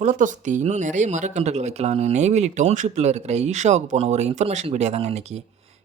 குளத்த சுத்தி இன்னும் நெறைய மரக்கன்றுகள் வைக்கலான்னு நெய்வேலி டவுன்ஷிப்ல இருக்கிற ஈஷாவுக்கு போன ஒரு இன்ஃபர்மேஷன் வீடியோ தாங்க இன்னைக்கு.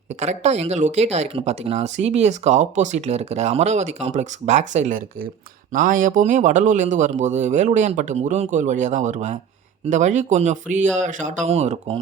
இது கரெக்ட்டா எங்க லொகேட் ஆயிருக்குன்னு பார்த்தீங்கன்னா, சிபிஎஸ்க்கு ஆப்போசிட்ல இருக்கிற அமராவதி காம்ப்ளெக்ஸ்க்கு பேக் சைட்ல இருக்கு. நான் எப்பவுமே வடலூர்லேருந்து வரும்போது வேலுடையான்பட்டு முருகன் கோவில் வழியா தான் வருவேன். இந்த வழி கொஞ்சம் ஃப்ரீயா, ஷார்ட்டாவும் இருக்கும்.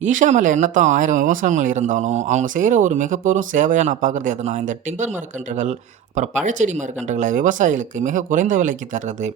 ஈஷா மேல என்னத்தான் 1000 விமர்சனங்கள் இருந்தாலும், அவங்க செய்ற ஒரு மிகப்பெரும் சேவையா நான் பார்க்குறது எதுனா, இந்த டிம்பர் மரக்கன்றுகள், அப்புறம் பழச்செடி மரக்கன்றுகள விவசாயிகளுக்கு மிக குறைந்த விலைக்கு தர்றது.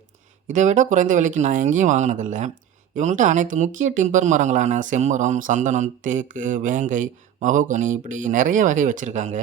இத விட குறைந்த விலைக்கு நான் எங்கேயும் வாங்குனதில்ல. இவங்கள்ட்ட அனைத்து முக்கிய டிம்பர் மரங்களான செம்மரம், சந்தனம், தேக்கு, வேங்கை, மஹோகனி இப்படி நெறைய வகை வச்சிருக்காங்க.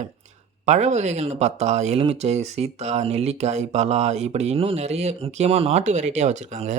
பழ வகைகள்னு பார்த்தா எலுமிச்சை, சீத்தா, நெல்லிக்காய், பலா இப்படி இன்னும் நெறைய முக்கியமா நாட்டு வெரைட்டியா வச்சிருக்காங்க.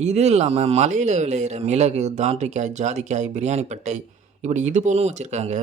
இது இல்லாம மலையில விளையிற மிளகு, தாண்டிக்காய், ஜாதிக்காய், பிரியாணி பட்டை இப்படி இது போலும் வச்சிருக்காங்க.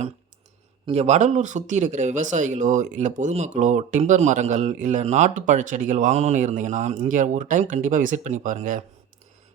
இங்க வடலூர் சுத்தி இருக்கிற விவசாயிகளோ, இல்ல பொதுமக்களோ டிம்பர் மரங்கள், இல்ல நாட்டு பழச்செடிகள் வாங்கணும்னு இருந்தீங்கன்னா, இங்க ஒரு டைம் கண்டிப்பா விசிட் பண்ணி பாருங்க.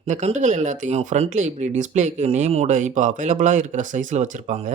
இந்த கன்றுகள் எல்லாத்தையும் ஃப்ரண்ட்ல இப்படி டிஸ்ப்ளேக்கு நேமோட இப்போ அவைலபிளா இருக்கிற சைஸ்ல வச்சிருப்பாங்க.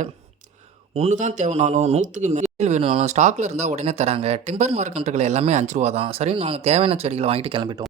ஒண்ணு தான் தேவைனாலும் 100க்கு மேல் வேணும்னாலும் ஸ்டாக்ல இருந்தா உடனே தராங்க. டிம்பர் மரக்கன்றுகள் எல்லாமே ரூ. 5 தான். சரின்னு நாங்க தேவையான செடிகள வாங்கிட்டு கிளம்பிட்டோம்.